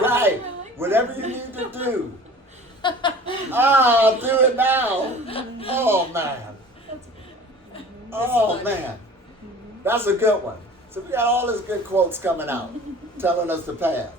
Right. Whatever you need to do. Do it now. Oh, man. Oh, man. That's a good one. So we got all these good quotes coming out, telling us the path.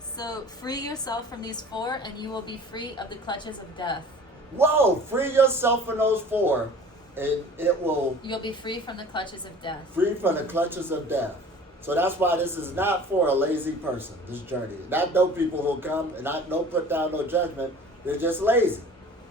So free yourself from these 4 and you will be free of the clutches of death. Whoa, free yourself from those four, and it will You'll be free from the clutches of death. free from the clutches of death. So that's why this is not for a lazy person, this journey. Not no people who come, and not no put down, no judgment. They're just lazy.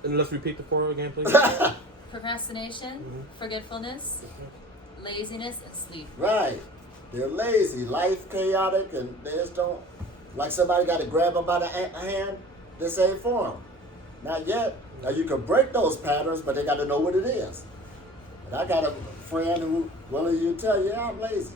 And let's repeat the four again, please. Procrastination, forgetfulness, laziness, and sleep. Right. They're lazy, life chaotic, and they just don't, like somebody got to grab them by the hand, this ain't for them. Not yet. Now you can break those patterns, but they got to know what it is. And I got a friend who willing to tell you, yeah, I'm lazy.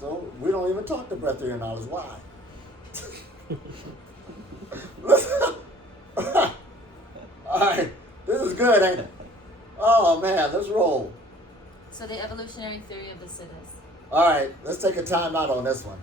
So we don't even talk to Breatharian knowledge. Why? All right, this is good, ain't it? Oh man, let's roll. So the evolutionary theory of the Siddhas. All right, let's take a time out on this one.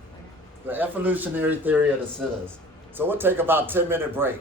The evolutionary theory of the Siddhas. So we'll take about 10-minute break.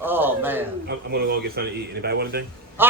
Oh man. I'm gonna go get something to eat. Anybody want anything? Oh,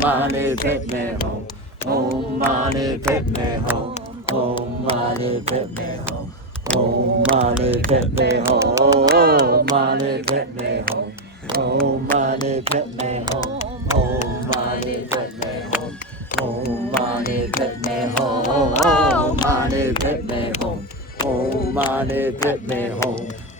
money pit me home. Oh, money pit me home. Oh, money pit me home. Oh, money pit me home. Oh, money pit me home. Oh, money pit me home. Oh, money pit me home. Oh, money pit me home. Oh, money pit me home. Oh, money pit me home.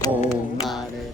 Oh, money.